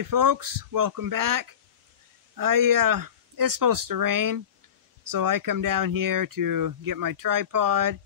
Hey folks, welcome back. It's supposed to rain, so I come down here to get my tripod,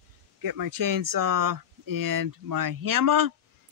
get my chainsaw, and my hammer.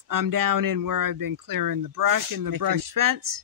I'm down in where I've been clearing the brush in the brush fence.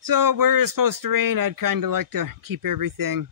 So where it's supposed to rain, I'd kind of like to keep everything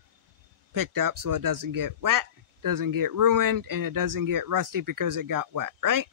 picked up so it doesn't get wet, doesn't get ruined, and it doesn't get rusty because it got wet, right?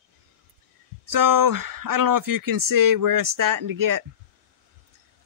So I don't know if you can see, we're starting to get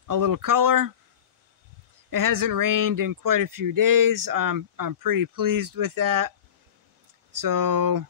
a little color. It hasn't rained in quite a few days. I'm pretty pleased with that. So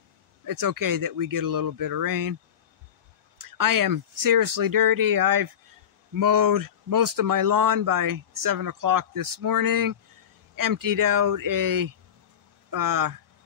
it's okay that we get a little bit of rain. I am seriously dirty. I've mowed most of my lawn by 7 o'clock this morning, emptied out an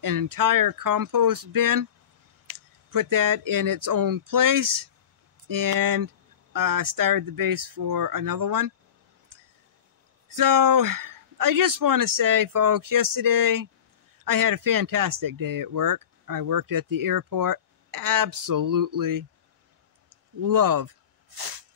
entire compost bin, put that in its own place, and started the base for another one. So I just want to say, folks, yesterday I had a fantastic day at work. I worked at the airport. Absolutely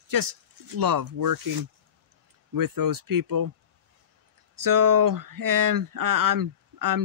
just love working with those people. So, and I'm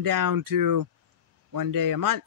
down to 1 day a month.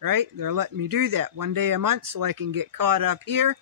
Right? They're letting me do that 1 day a month so I can get caught up here.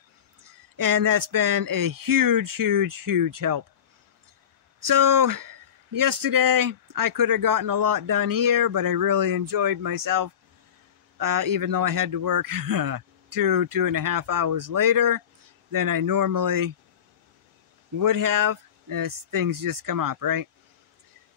And that's been a huge, huge, huge help. So yesterday I could have gotten a lot done here, but I really enjoyed myself, even though I had to work 2.5 hours later than I normally would have, as things just come up, right?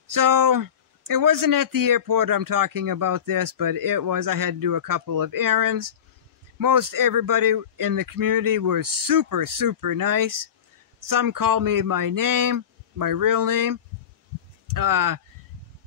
So it wasn't at the airport I'm talking about this, but it was, I had to do a couple of errands. Most everybody in the community was super, super nice. Some called me my name, my real name.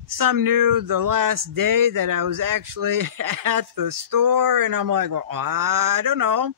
Some knew the last day that I was actually at the store, and I'm like, well, I don't know.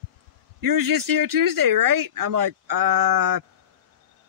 You was just here Tuesday, right? I'm like, I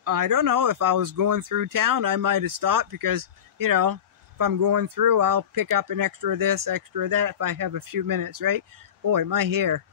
don't know. If I was going through town, I might have stopped because, you know, if I'm going through, I'll pick up an extra of this, extra of that if I have a few minutes, right? Boy, my hair.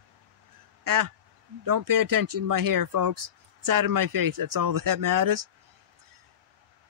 Don't pay attention to my hair, folks. It's out of my face. That's all that matters.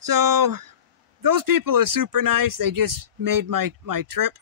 So those people are super nice. They just made my trip,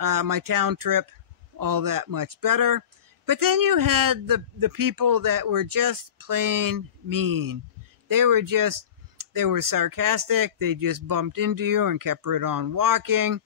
my town trip, all that much better. But then you had the people that were just plain mean. They were sarcastic. They just bumped into you and kept right on walking.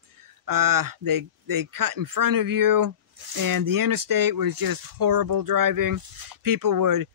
They cut in front of you, and the interstate was just horrible driving. People would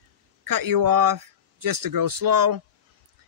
cut you off just to go slow,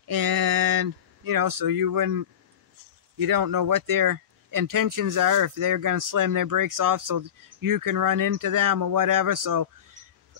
and you know, so you don't know what their intentions are, if they're going to slam their brakes off so you can run into them or whatever. So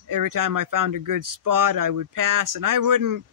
every time I found a good spot, I would pass, and I wouldn't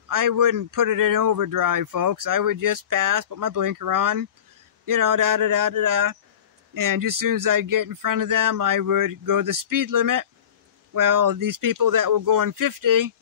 put it in overdrive, folks. I would just pass, put my blinker on, you know, da-da-da-da-da. And as soon as I'd get in front of them, I would go the speed limit. Well, these people that were going 50,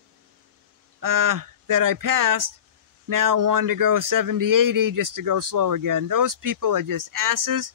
that I passed, now wanted to go 70, 80 just to go slow again. Those people are just asses.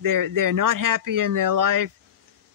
They're not happy in their life,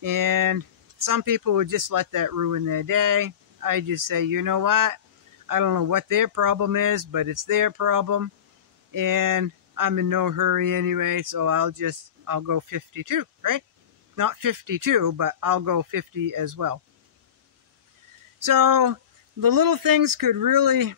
and some people would just let that ruin their day. I just say, you know what? I don't know what their problem is, but it's their problem. And I'm in no hurry anyway, so I'll go 52, right? Not 52, but I'll go 50 as well. So the little things could really,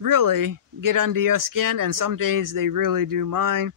really get under your skin, and some days they really do mine.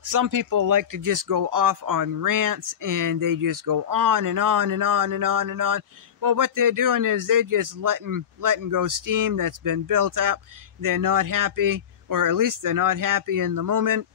Some people like to just go off on rants, and they just go on and on and on and on and on. Well, what they're doing is they're just letting go steam that's been built up. They're not happy, or at least they're not happy in the moment.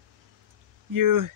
You've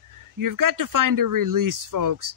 got to find a release, folks.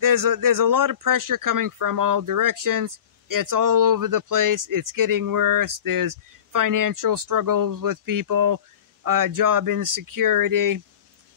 There's a lot of pressure coming from all directions. It's all over the place. It's getting worse. There's financial struggles with people. Job insecurity,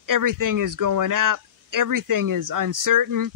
everything is going up, everything is uncertain,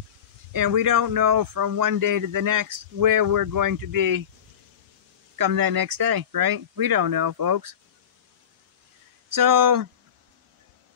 and we don't know from one day to the next where we're going to be come that next day, right? We don't know, folks. So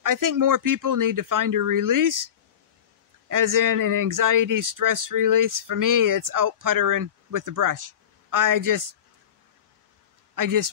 I think more people need to find a release, as in an anxiety stress release. For me, it's out puttering with the brush. I just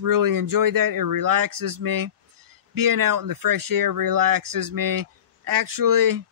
really enjoy that. It relaxes me. Being out in the fresh air relaxes me. Actually,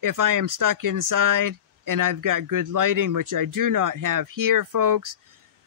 if I am stuck inside and I've got good lighting, which I do not have here, folks,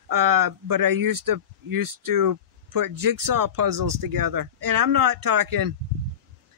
but I used to put jigsaw puzzles together. And I'm not talking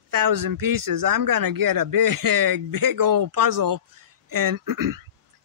1,000 pieces. I'm going to get a big old puzzle and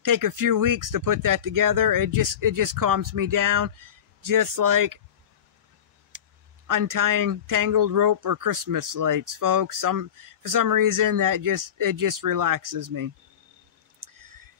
take a few weeks to put that together. It just calms me down, just like untying tangled rope or Christmas lights, folks. For some reason it just relaxes me.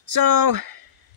So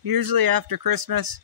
usually after Christmas,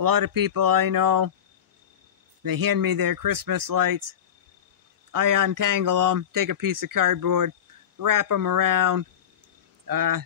a lot of people I know, they hand me their Christmas lights. I untangle them, take a piece of cardboard, wrap them around.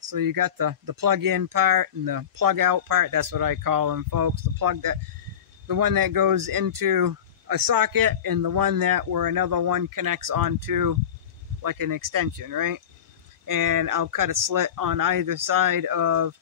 So you got the plug-in part and the plug-out part. That's what I call them, folks. The one that goes into a socket, and the one where another one connects onto like an extension, right? And I'll cut a slit on either side of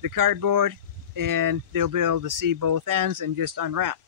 the cardboard, and they'll be able to see both ends and just unwrap.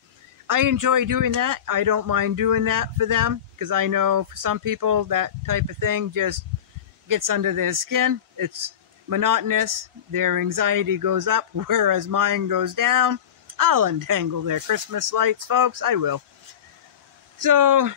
I enjoy doing that. I don't mind doing that for them, because I know for some people that type of thing just gets under their skin. It's monotonous. Their anxiety goes up, whereas mine goes down. I'll untangle their Christmas lights, folks. I will. So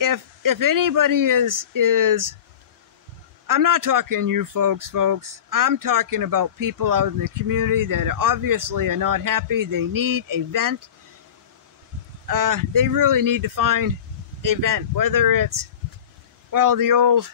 if anybody is I'm not talking you folks. I'm talking about people out in the community that obviously are not happy. They need a vent. They really need to find a vent, whether it's, well, the old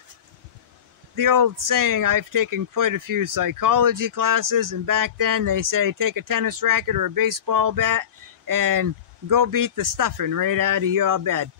saying, I've taken quite a few psychology classes, and back then they say take a tennis racket or a baseball bat and go beat the stuffing right out of your bed.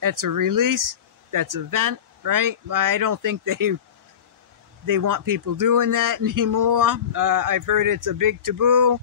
That's a release. That's a vent, right? I don't think they want people doing that anymore. I've heard it's a big taboo,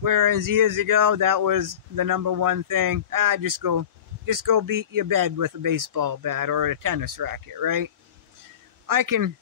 whereas years ago that was the #1 thing. Just go beat your bed with a baseball bat or a tennis racket, right? I can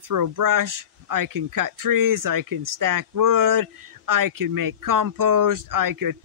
throw brush, I can cut trees, I can stack wood, I can make compost, I could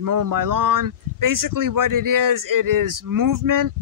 mow my lawn. Basically what it is movement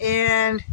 and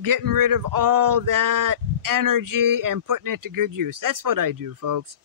getting rid of all that energy and putting it to good use. That's what I do, folks.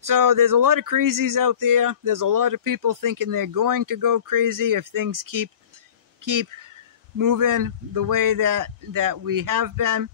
So there's a lot of crazies out there. There's a lot of people thinking they're going to go crazy if things keep moving the way that we have been.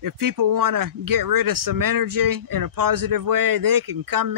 If people want to get rid of some energy in a positive way, they can come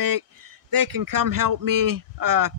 help me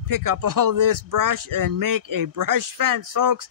pick up all this brush and make a brush fence, folks.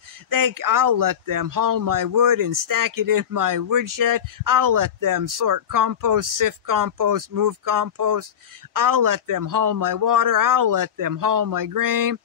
I'll let them haul my wood and stack it in my woodshed. I'll let them sort compost, sift compost, move compost. I'll let them haul my water. I'll let them haul my grain.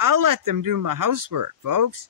I'll let them do my housework, folks.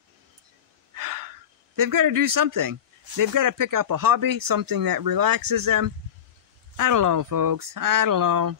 They've got to do something. They've got to pick up a hobby, something that relaxes them. I don't know, folks. I don't know.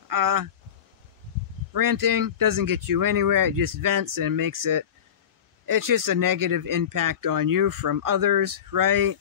Ranting doesn't get you anywhere. It just vents and makes it's just a negative impact on you from others, right?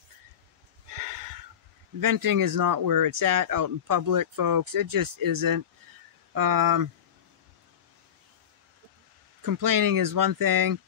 Venting is not where it's at out in public, folks. It just isn't. Complaining is one thing.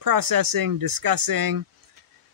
Processing, discussing,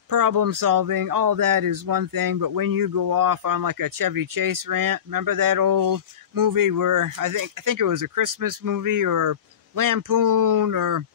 problem solving, all that is one thing. But when you go off on like a Chevy Chase rant, remember that old movie where I think it was a Christmas movie or Lampoon or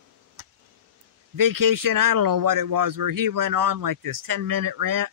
Vacation, I don't know what it was, where he went on like this 10-minute rant.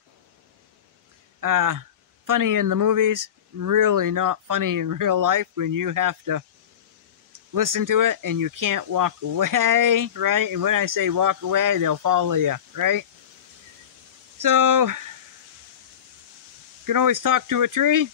Funny in the movies, really not funny in real life when you have to listen to it and you can't walk away, right? And when I say walk away, they'll follow you, right? So, you can always talk to a tree,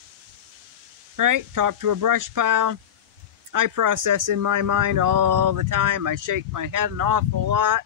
right? Talk to a brush pile. I process in my mind all the time. I shake my head an awful lot.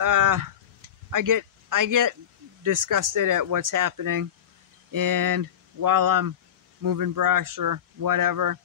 I get disgusted at what's happening, and while I'm moving brush or whatever,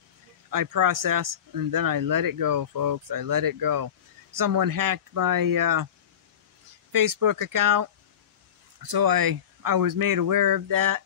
I process, and then I let it go, folks. I let it go. Someone hacked my Facebook account, so I was made aware of that,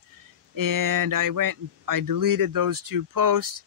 and I deleted those 2 posts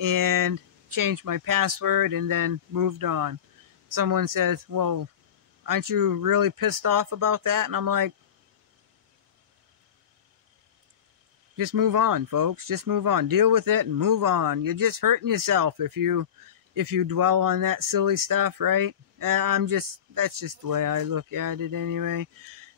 and changed my password and then moved on. Someone says, well, aren't you really pissed off about that? And I'm like, just move on, folks. Just move on. Deal with it and move on. You're just hurting yourself if you dwell on that silly stuff, right? That's just the way I look at it anyway.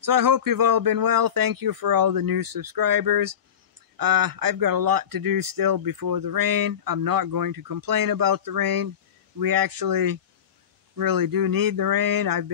So I hope you've all been well. Thank you for all the new subscribers. I've got a lot to do still before the rain. I'm not going to complain about the rain. We actually really do need the rain. I've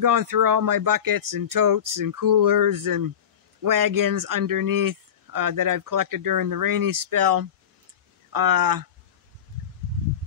gone through all my buckets and totes and coolers and wagons underneath that I've collected during the rainy spell.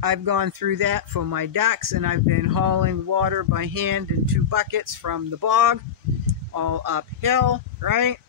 I've gone through that for my ducks, and I've been hauling water by hand in 2 buckets from the bog, all uphill, right?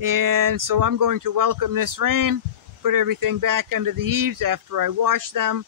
And so I'm going to welcome this rain, put everything back under the eaves after I wash them,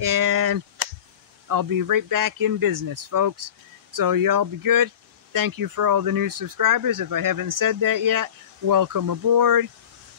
and I'll be right back in business, folks. So y'all be good. Thank you for all the new subscribers. If I haven't said that yet, welcome aboard.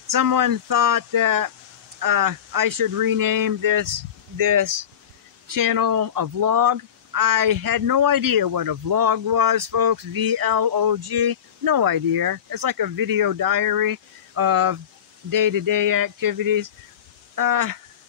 Someone thought that I should rename this channel a vlog. I had no idea what a vlog was, folks. V-L-O-G. No idea. It's like a video diary of day-to-day activities.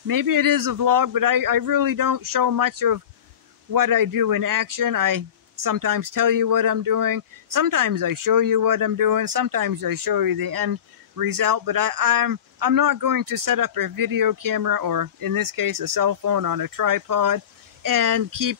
Maybe it is a vlog, but I really don't show much of what I do in action. I sometimes tell you what I'm doing. Sometimes I show you what I'm doing. Sometimes I show you the end result. But I'm not going to set up a video camera, or in this case a cell phone, on a tripod and keep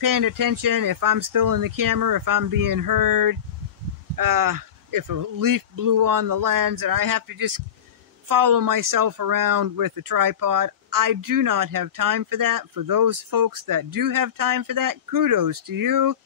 paying attention if I'm still in the camera, if I'm being heard, if a leaf blew on the lens, and I have to just follow myself around with the tripod. I do not have time for that. For those folks that do have time for that, kudos to you.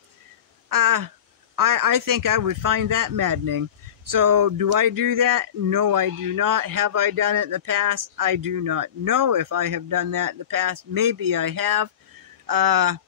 I think I would find that maddening. So do I do that? No, I do not. Have I done it in the past? I do not know if I have done that in the past. Maybe I have.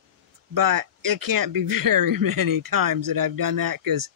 But it can't be very many times that I've done that, because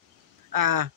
that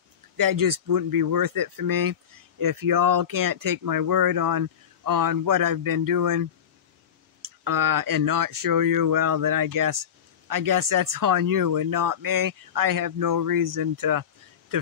just wouldn't be worth it for me. If y'all can't take my word on what I've been doing and not show you, well, then I guess that's on you and not me. I have no reason to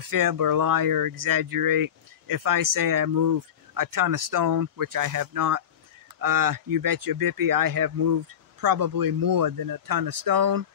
fib or lie or exaggerate. If I say I moved a ton of stone, which I have not, you bet your bippy I have moved probably more than a ton of stone.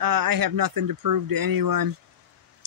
I have nothing to prove to anyone.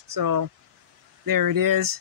So there it is.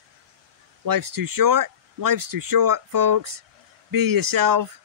Life's too short. Life's too short, folks. Be yourself.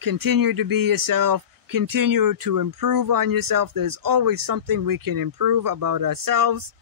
Continue to be yourself. Continue to improve on yourself. There's always something we can improve about ourselves.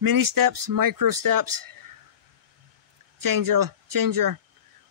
Mini steps, micro steps. Change your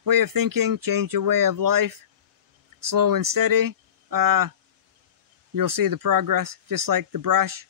way of thinking. Change your way of life. Slow and steady. You'll see the progress, just like the brush.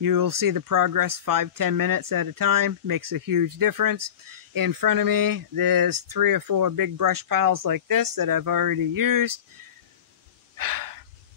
You'll see the progress 5-10 minutes at a time. Makes a huge difference. In front of me, there's 3 or 4 big brush piles like this that I've already used.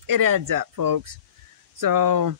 It adds up, folks. So,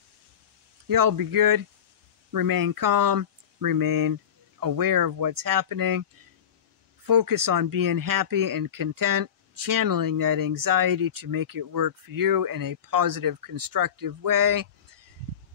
y'all be good. Remain calm. Remain aware of what's happening. Focus on being happy and content. Channeling that anxiety to make it work for you in a positive, constructive way.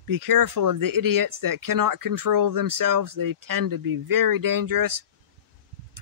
Be careful of the idiots that cannot control themselves. They tend to be very dangerous.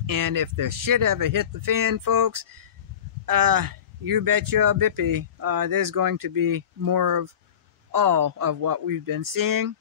And if the shit ever hit the fan, folks, you bet your bippy, there's going to be more of all of what we've been seeing,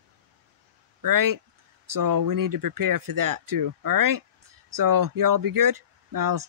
right? So we need to prepare for that too, all right? So y'all be good. I'll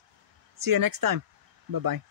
see you next time. Bye-bye.